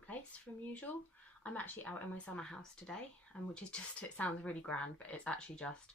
different place from usual. I'm actually out in my summer house today, which is just, it sounds really grand, but it's actually just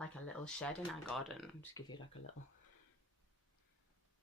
like a little shed in our garden. I'll just give you like a little,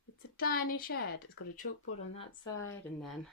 it's a tiny shed. It's got a chalkboard on that side and then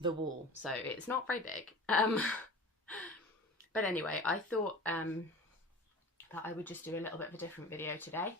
the wall, so it's not very big. But anyway, I thought that I would just do a little bit of a different video today.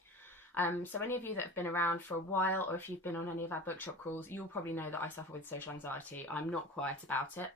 So any of you that have been around for a while, or if you've been on any of our bookshop crawls, you'll probably know that I suffer with social anxiety. I'm not quiet about it,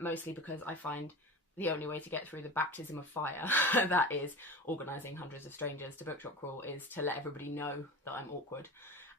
mostly because I find the only way to get through the baptism of fire that is organising hundreds of strangers to bookshop crawl is to let everybody know that I'm awkward,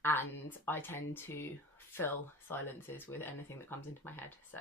and I tend to fill silences with anything that comes into my head. So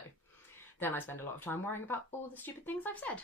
then I spend a lot of time worrying about all the stupid things I've said.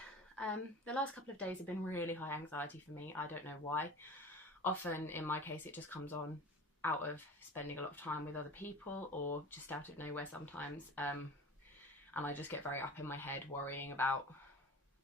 The last couple of days have been really high anxiety for me. I don't know why. Often in my case it just comes on out of spending a lot of time with other people, or just out of nowhere sometimes, and I just get very up in my head worrying about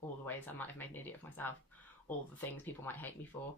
all the ways I might have made an idiot of myself, all the things people might hate me for,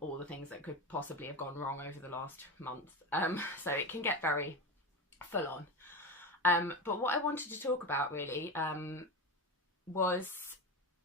all the things that could possibly have gone wrong over the last month. So it can get very full on. But what I wanted to talk about really was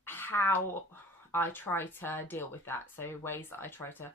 how I try to deal with that. So ways that I try to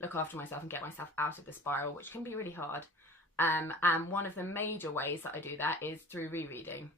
look after myself and get myself out of the spiral, which can be really hard. And one of the major ways that I do that is through rereading.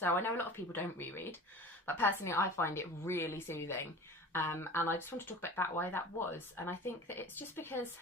So I know a lot of people don't reread, but personally I find it really soothing. And I just want to talk about why that was. And I think that it's just because,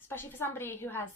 especially for somebody who has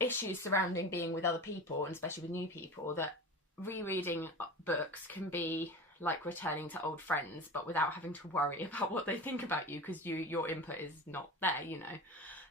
issues surrounding being with other people, and especially with new people, that rereading books can be like returning to old friends, but without having to worry about what they think about you, because your input is not there, you know.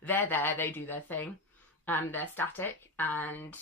They're there, they do their thing, they're static, and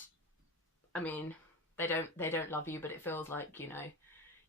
I mean, they don't love you, but it feels like, you know,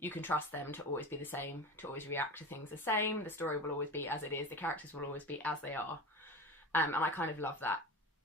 you can trust them to always be the same, to always react to things the same. The story will always be as it is, the characters will always be as they are, and I kind of love that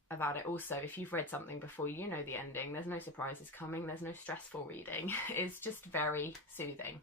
about it. Also, if you've read something before, you know the ending, there's no surprises coming, there's no stressful reading. It's just very soothing.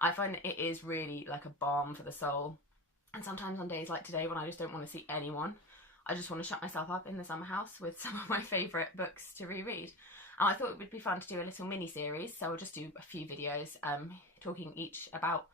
I find it is really like a balm for the soul, and sometimes on days like today when I just don't want to see anyone, I just want to shut myself up in the summer house with some of my favourite books to reread. And I thought it would be fun to do a little mini series, so I'll just do a few videos talking each about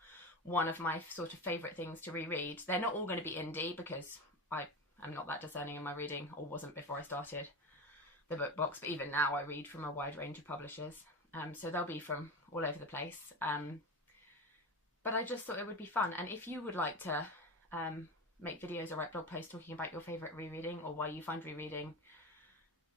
one of my sort of favourite things to reread. They're not all going to be indie, because I'm not that discerning in my reading, or wasn't before I started the book box, but even now I read from a wide range of publishers, so they'll be from all over the place, but I just thought it would be fun. And if you would like to make videos or write blog posts talking about your favourite rereading, or why you find rereading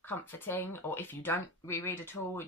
comforting, or if you don't reread at all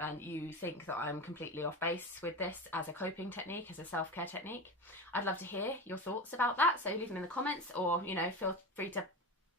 and you think that I'm completely off base with this as a coping technique, as a self-care technique, I'd love to hear your thoughts about that. So leave them in the comments, or, you know, feel free to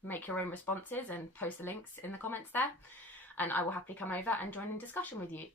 make your own responses and post the links in the comments there, and I will happily come over and join in discussion with you.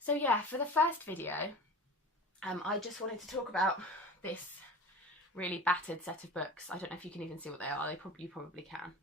So yeah, for the first video, I just wanted to talk about this really battered set of books. I don't know if you can even see what they are. You probably can.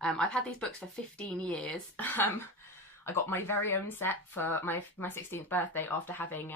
I've had these books for 15 years. I got my very own set for my 16th birthday after having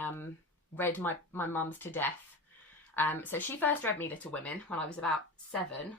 read my mum's to death. So she first read me Little Women when I was about 7,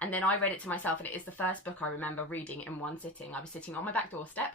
and then I read it to myself, and it is the first book I remember reading in one sitting. I was sitting on my back doorstep,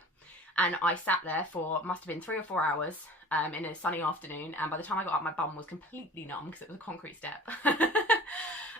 and I sat there for, must have been 3 or 4 hours in a sunny afternoon, and by the time I got up my bum was completely numb because it was a concrete step.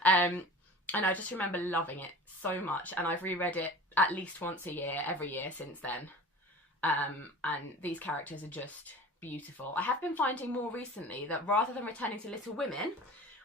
And I just remember loving it so much, and I've reread it at least once a year, every year since then. And these characters are just beautiful. I have been finding more recently that rather than returning to Little Women,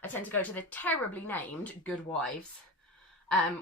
I tend to go to the terribly named Good Wives,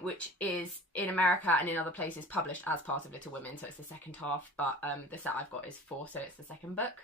which is in America and in other places published as part of Little Women, so it's the second half, but the set I've got is 4, so it's the second book.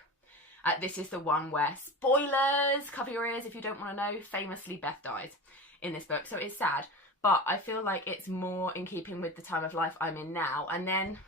This is the one where, spoilers, cover your ears if you don't want to know, famously Beth dies in this book, so it's sad, but I feel like it's more in keeping with the time of life I'm in now. And then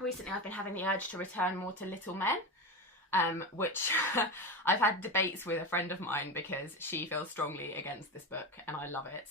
recently I've been having the urge to return more to Little Men, which I've had debates with a friend of mine because she feels strongly against this book and I love it.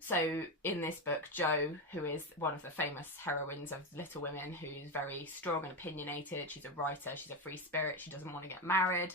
So in this book, Jo, who is one of the famous heroines of Little Women, who's very strong and opinionated, she's a writer, she's a free spirit, she doesn't want to get married,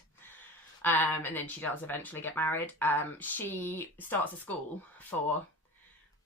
and then she does eventually get married. She starts a school for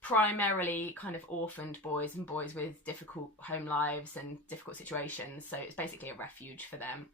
primarily kind of orphaned boys and boys with difficult home lives and difficult situations. So it's basically a refuge for them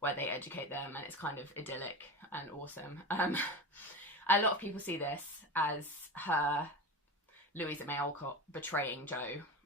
where they educate them, and it's kind of idyllic and awesome. A lot of people see this as her, Louisa May Alcott, betraying Jo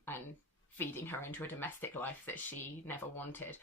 and feeding her into a domestic life that she never wanted.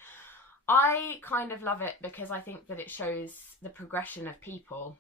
I kind of love it because I think that it shows the progression of people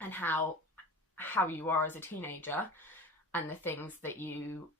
and how you are as a teenager, and the things that you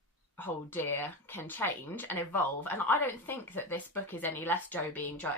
hold dear can change and evolve. And I don't think that this book is any less Jo being Jo.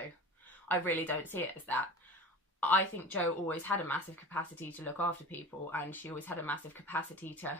I really don't see it as that. I think Jo always had a massive capacity to look after people, and she always had a massive capacity to,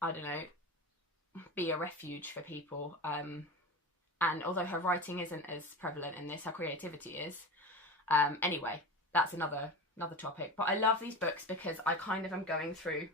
I don't know, be a refuge for people. And although her writing isn't as prevalent in this, her creativity is. Anyway, that's another topic. But I love these books because I kind of am going through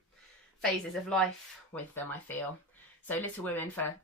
phases of life with them, I feel. So Little Women for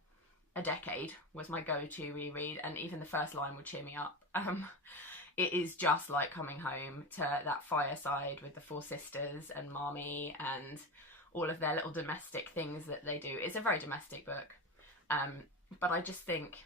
a decade was my go-to reread, and even the first line would cheer me up. It is just like coming home to that fireside with the four sisters and Marmee and all of their little domestic things that they do. It's a very domestic book. But I just think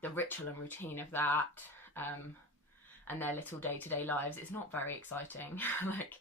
the ritual and routine of that, and their little day-to-day lives, is not very exciting. Like,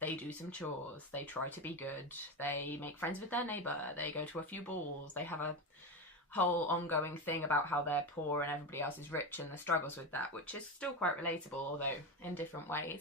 they do some chores, they try to be good, they make friends with their neighbour, they go to a few balls, they have a whole ongoing thing about how they're poor and everybody else is rich and the struggles with that, which is still quite relatable, although in different ways.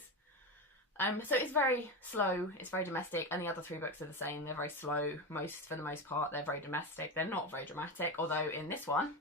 So it's very slow, it's very domestic, and the other three books are the same. They're very slow, for the most part. They're very domestic. They're not very dramatic, although in this one,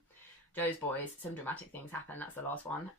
Jo's Boys, some dramatic things happen. That's the last one.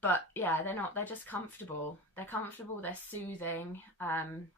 But yeah, they're just comfortable. They're comfortable, they're soothing. Almost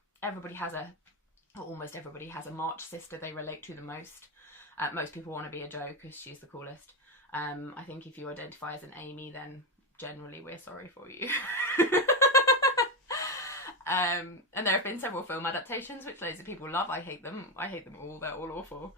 everybody has a March sister they relate to the most. Most people want to be a Jo because she's the coolest. I think if you identify as an Amy, then generally we're sorry for you. And there have been several film adaptations which loads of people love. I hate them all. They're all awful.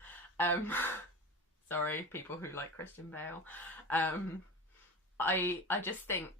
Sorry, people who like Christian Bale. I just think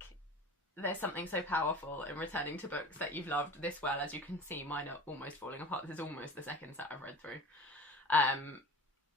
there's something so powerful in returning to books that you've loved this well. As you can see, mine are almost falling apart. This is almost the second set I've read through.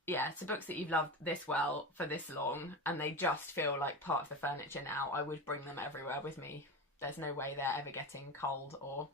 Yeah, so books that you've loved this well for this long, and they just feel like part of the furniture now. I would bring them everywhere with me. There's no way they're ever getting cold or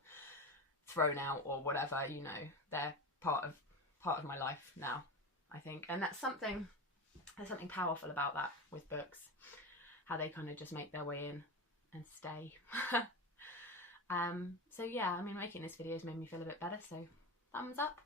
thrown out or whatever, you know. They're part of my life now, I think. And there's something powerful about that with books. How they kind of just make their way in and stay. So yeah, I mean, making this video has made me feel a bit better, so thumbs up.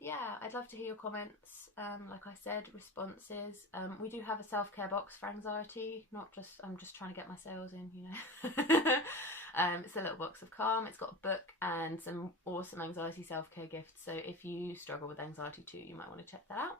Yeah, I'd love to hear your comments, like I said, responses. We do have a self-care box for anxiety, I'm just trying to get my sales in, you know. It's a little box of calm. It's got a book and some awesome anxiety self-care gifts, so if you struggle with anxiety too, you might want to check that out.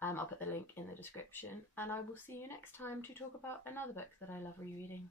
I'll put the link in the description, and I will see you next time to talk about another book that I love rereading.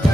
Bye!